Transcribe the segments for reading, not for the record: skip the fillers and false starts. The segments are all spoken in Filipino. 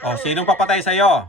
O, sinong papatay sa'yo?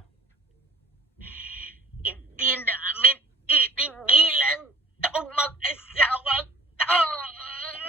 Hindi namin titigilan itong mag-asawang to.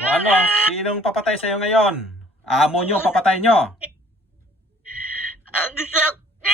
O ano, sinong papatay sa'yo ngayon? Amo nyo, papatay nyo. Ang sakit!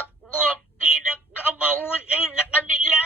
Ako pinakamahusay sa kanila.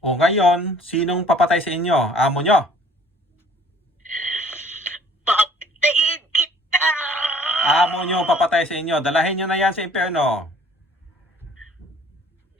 O ngayon, sinong papatay sa inyo? Amo nyo. Papatayin kita. Amo nyo, papatay sa inyo. Dalahin nyo na yan sa impyerno.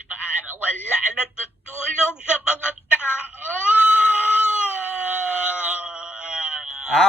Para wala natutulong sa mga tao.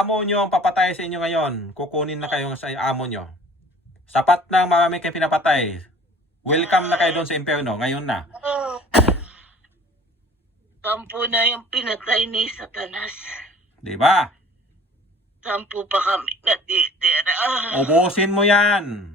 Amo nyo ang papatay sa inyo ngayon. Kukunin na kayo sa amo nyo. Sapat na marami kayo pinapatay. Welcome na kayo doon sa impyerno. Ngayon na. Sampu na yung pinatay ni Satanas. Di ba? Sampu pa kami natitira. Ubusin mo yan.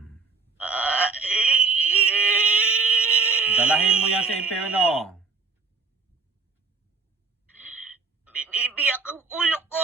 Dalahin mo yan sa impyerno. Binibiyak ang ulo ko.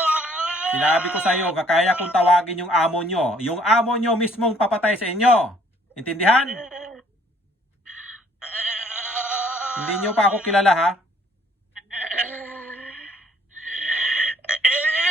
Sinabi ko sa iyo, kaya kong tawagin yung amo nyo. Yung amo nyo mismong papatay sa inyo. Intindihan? Hindi nyo pa ako kilala, ha?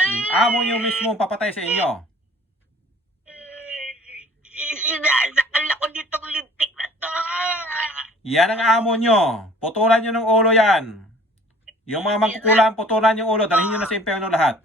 Yung amo nyo mismong papatay sa inyo. Sinasakal ako nitong lintik na to. Yan ang amo nyo. Putulan nyo ng ulo yan. Yung mga mangkukulam, putulan yung ulo. Dalhin nyo na sa impyerno lahat.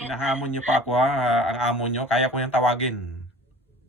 Hinahamon nyo pa ako, ha? Ang amo nyo. Kaya ko yung tawagin.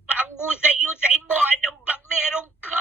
Pangusay-usay mo, anong bang meron ko?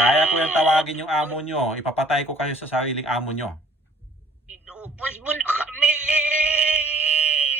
Kaya ko yung tawagin yung amo nyo. Ipapatay ko kayo sa sariling amo nyo. Inupos mo na kami.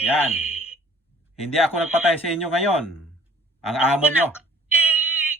Yan. Hindi ako nagpatay sa inyo ngayon. Ang amo nyo.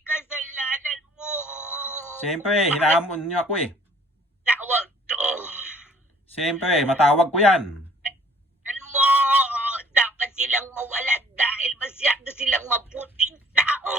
Kasalanan mo. Siyempre, hinahamon nyo ako eh. Tawag to. Siyempre, matawag ko yan. Ano mo, dapat silang mawalan dahil masyado silang mabuting tao.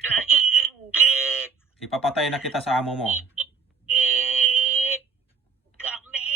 Naiingit. Ipapatay na kita sa amo mo. Ingit. Kami.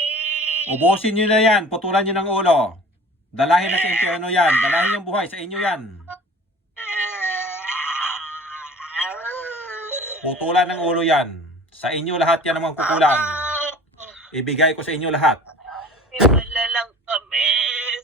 Ubusin nyo na yan. Putulan nyo ng ulo. Dalahin na sa impyerno yan. Dalahin yung buhay sa inyo yan. Putulan ng ulo yan. Sa inyo lahat yan ang mga kukulang. Ibigay ko sa inyo lahat. Wala lang kami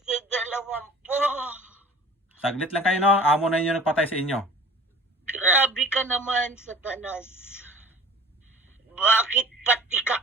sa 20. Saglit lang kayo, no? Amo na inyo nagpatay sa inyo. Grabe ka naman, Satanas. Bakit pati ka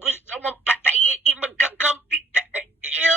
gusto mong patayin, magkakampi tayo?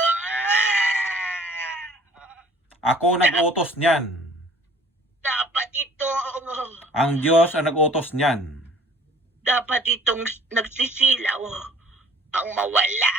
Ako nag-utos niyan. Dapat itong, Ang Diyos ang nag-utos niyan. dapat itong nagsisilaw ang mawala.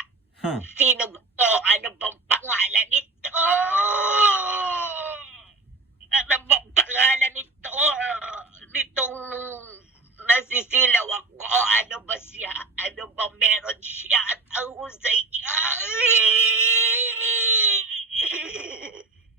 Sino ba to? Ano bang pangalan nito? Ano bang pangalan nito? Nitong nasisilaw ako. Ano ba siya? Ano ba meron siya? At ang husay niya?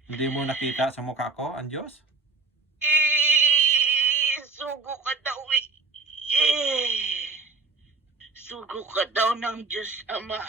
Hindi mo nakita sa mukha ko, ang Diyos? Sugo ka daw eh. Sugo ka daw ng Diyos Ama.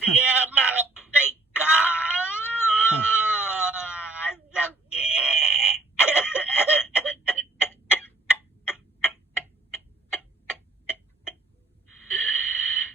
Kaya makapatay ka. Sakit.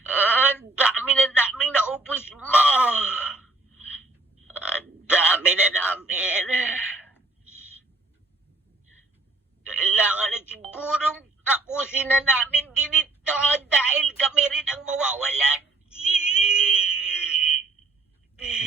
Ang dami na naming naubos mo. Ang dami na namin. Kailangan na sigurong tapusin na namin din ito dahil kami rin ang mawawalan.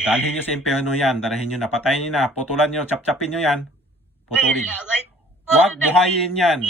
Dalhin nyo sa impyerno yan. Dalahin nyo na. Patayin nyo na. Putulan nyo. Chap-chapin nyo yan. Putulin. Huwag buhayin yan.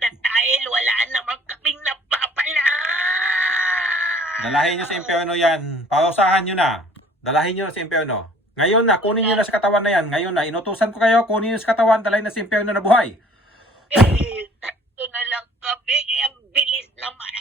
Dahil wala naman kaming napapala. Dalahin nyo sa impyerno yan. Pausahan nyo na. Dalahin nyo sa impyerno. Ngayon na. Kunin nyo na sa katawan na yan. Ngayon na. Inutusan ko kayo. Kunin nyo sa katawan. Dalahin na sa impyerno na buhay. Tatlo na lang kami. Ang bilis naman.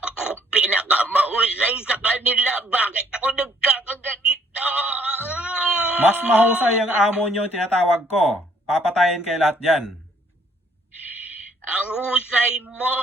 Ako pinakamausay sa kanila. Bakit ako nagkakaganito? Mas mahusay ang amo nyo yung tinatawag ko. Papatayin kayo lahat dyan. Ang husay mo.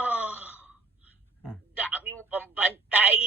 Dami mo pang bantay.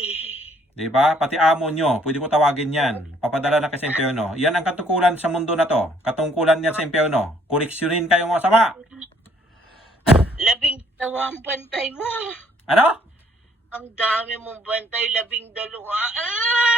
Diba? Pati amo nyo, pwede ko tawagin yan. Papadala na kayo sa impyerno. Yan ang katungkulan sa mundo na to. Katungkulan yan sa impyerno. Koleksyonin kayong masama. 12 ang bantay mo. Ano? Ang dami mong bantay, 12.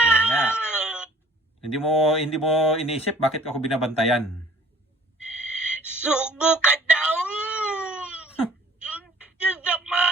Yan nga. Hindi mo iniisip bakit ako binabantayan. Sugo ka daw. Diyos Ama.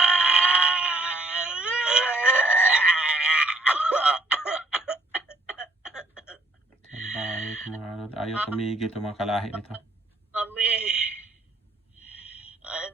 Ayaw tumigil itong mga kalahi nito. Kami.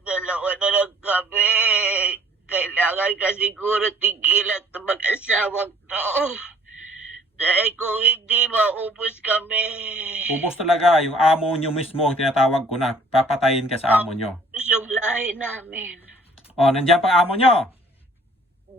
Dalawa na lang kami. Kailangan ka siguro tigilan at mag-asawang to. Dahil kung hindi, maubos kami. Ubos talaga, yung amo nyo mismo ang tinatawag ko na. Papatayin ka sa amo nyo. Yung lahi namin. O, nandiyan pang amo nyo.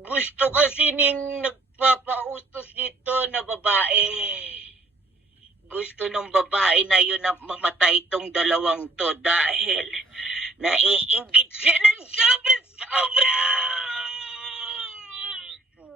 Gusto kasi ning nagpapaustos dito na babae. Gusto ng babae na yun na mamatay tong dalawang to dahil naiinggit siya ng sobra-sobra.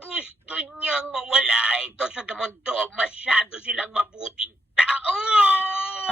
Gusto niyang mawala ito sa mundo. Masyado silang mabuting tao.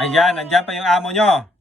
Ayan, nandiyan pa yung amo nyo.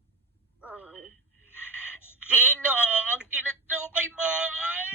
Sino ang tinutukoy mo?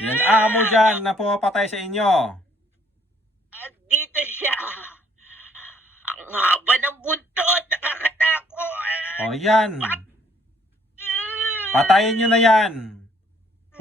Yan amo dyan na pumapatay sa inyo. At dito siya. Ang haba ng buntot, nakakatakot. O yan. Patayin nyo na yan.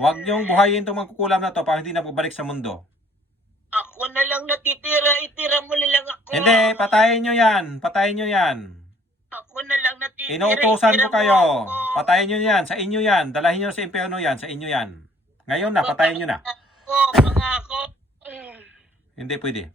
Huwag nyong buhayin itong magkukulam na to para hindi na bubalik sa mundo. Ako na lang natitira, itira mo na lang ako. Hindi, patayin nyo yan. Patayin nyo yan. Ako na lang natitira, Inuutosan itira ko kayo. mo ako. Patayin nyo yan. Sa inyo yan. Dalahin nyo sa impyerno yan. Sa inyo yan. Ngayon na, patayin nyo na. Pangako. Hindi pwede.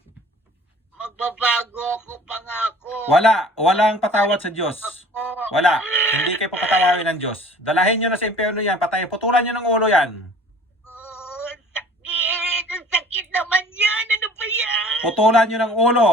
Magbabago ako, pangako. Wala. Walang patawad sa Diyos. Ako. Wala. Hindi kayo papatawarin ng Diyos. Dalahin nyo na sa impyerno yan. Patayin. Putulan nyo ng ulo yan. Ang sakit. Ang sakit naman yan. Ano ba yan? Putulan nyo ng ulo.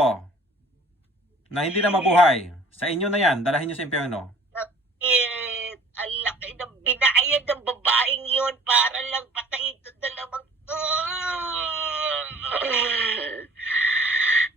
Na hindi na mabuhay. Sa inyo na yan. Dalahin nyo sa impyerno. Sakit. Ang laki ng binayad ng babaeng yun para lang patayin ito dalawang to.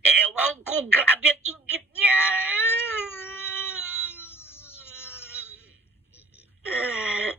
Ewan ko, grabe ang inggit niya.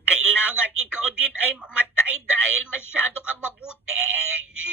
Kailangan ikaw din ay mamatay dahil masyado kang mabuti.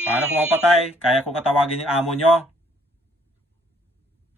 Paano kung mapatay? Kaya kong katawagin yung amo nyo?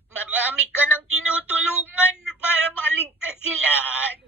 Marami ka nang tinutulungan para maligtas sila.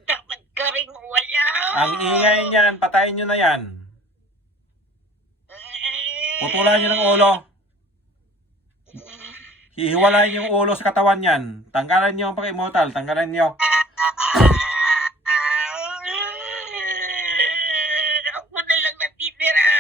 Dapat ka rin wala. Ang ingay niyan. Patayin nyo na yan. Putulan nyo ng ulo. Hihiwalayin yung ulo sa katawan niyan. Tanggalan nyo ang pag-immortal. Tanggalan nyo. Ako na lang natitira.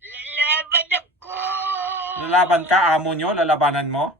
Lalaban ako. Lalaban ka, amo nyo? Lalabanan mo?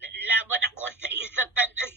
Lalaban ako sa isa tanas.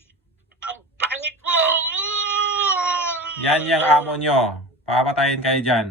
Ang pangit mo. Yan yung amo nyo. Papatayin kayo dyan.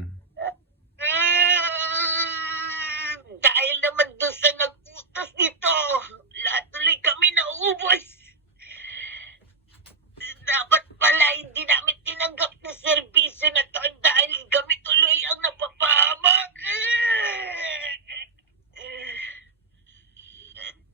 Dahil naman doon sa nag-utos dito, lahat tuloy kami nauubos. Dapat pala hindi namin tinanggap na serbisyo na to dahil kami tuloy ang napapahamak.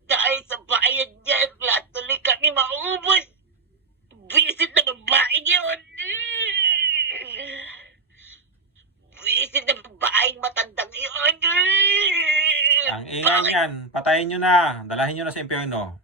Dahil sa bayad niyan, lahat tuloy kami mauubos. Visit na babaeng yun. Visit na babaeng matandang yun. Ang ingay niyan. Patayin nyo na. Dalahin nyo na sa impyerno.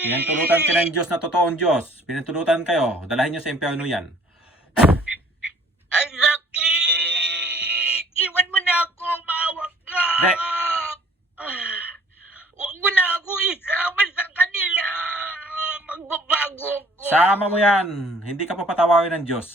Pinantulutan ka ng Diyos na totoong Diyos. Pinantulutan kayo. Dalahin nyo sa impyerno yan. Ang sakit! Iwan mo na ako, maawag ka! Hindi. Huwag mo na ako isama sa kanila! Magbabago ako! Sama mo yan. Hindi ka papatawarin ng Diyos.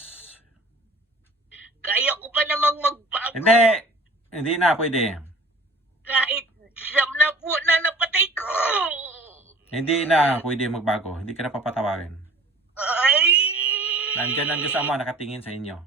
Kaya ko pa namang magbago! Hindi. Hindi na pwede. Kahit siyam na po na napatay ko! Hindi na pwede magbago. Hindi ka na papatawarin. Ay! Nandyan ang Diyos Ama nakatingin sa inyo.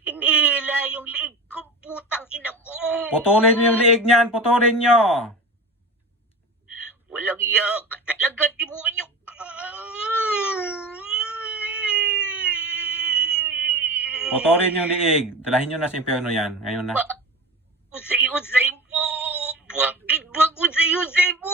Hinihila yung liig ko, putang ina mo! Putulin nyo yung liig niyan. Putulin nyo. Walang iya ka talaga, demonyo ka. Motorin yung liig. Dalahin nyo na sa impyerno yan. Ngayon na. Usay-usay mo. Bakit bang usay-usay mo?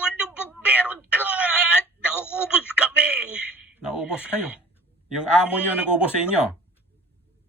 Ano bang meron ka? Nauubos kami. Naubos kayo. Yung amo nyo nag-ubos sa inyo.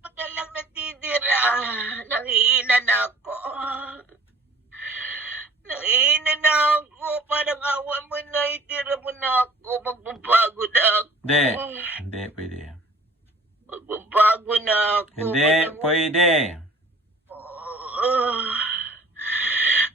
Ako lang natitira. Nangihina na ako. Nangihina na ako. Parang awa mo na. Itira mo na ako. Magbabago na ako. Hindi. Hindi, pwede. Magbabago na ako. Hindi, pwede.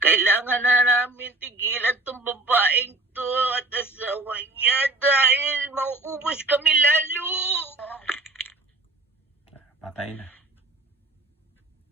Kailangan na namin tigilan tong babaeng to at asawa niya dahil mauubos kami lalo. Patay na.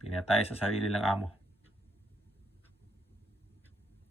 Pinatay sa sarili ng amo.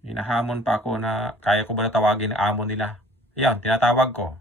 Hinahamon pa ako na kaya ko ba na tawagin ang amo nila. Yan, tinatawag ko.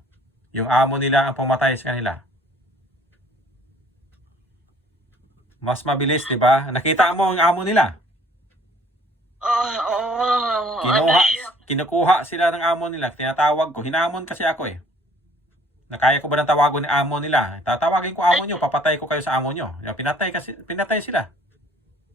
Yung amo nila ang pumatay sa kanila. Mas mabilis, di ba? Nakita mo ang amo nila. Kinukuha sila ng amo nila. Tinatawag ko. Hinamon kasi ako eh. Nakaya ko ba ng tawagon ng amo nila? Tatawagin ko amo nyo. Papatay ko kayo sa amo nyo. Pinatay sila.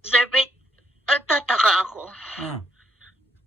Sir Pete, tataka ako.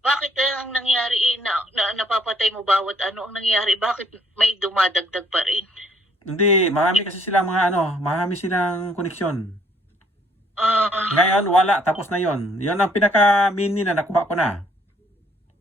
Bakit ang nangyari na napapatay mo bawat ano ang nangyari? Bakit may dumadagdag pa rin? Hindi, marami kasi silang marami silang koneksyon. Ngayon, wala. Tapos na yon. Yon ang pinaka-mini na nakuha ko na.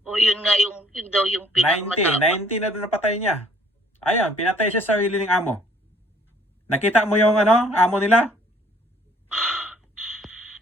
O yun nga yun daw yung pinakamatapang. 90 na doon napatay niya. Ayun, pinatay siya sa sarili ng amo. Nakita mo yung amo nila?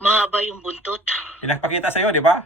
Mahaba yung buntot. Pinapakita sa'yo, di ba?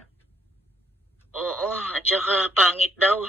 Oo, at saka pangit daw.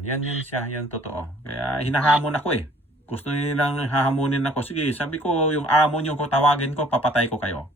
Yan siya, yan totoo. Kaya hinahamon ako eh. Gusto nilang hahamunin ako. Sige, sabi ko, yung amo nyo ko, tawagin ko, papatay ko kayo.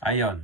Ayun.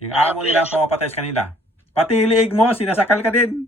Yung amo nila ang pumapatay sa kanila. Pati liig mo, sinasakal ka din.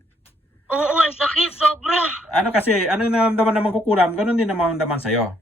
Oo, ang sakit, sobra. Ano kasi, ano yung naman naman kukulam, ganun din naman naman sa'yo.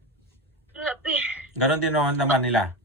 Grabe. Ganun din naman nila.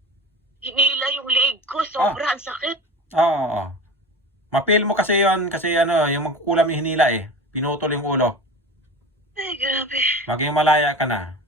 Hinila yung liig ko, sobra ang sakit. Oo. Mapil mo kasi yon kasi yung magkukulam yung hinila eh. Pinutol yung ulo. Ay, grabe. Maging malaya ka na.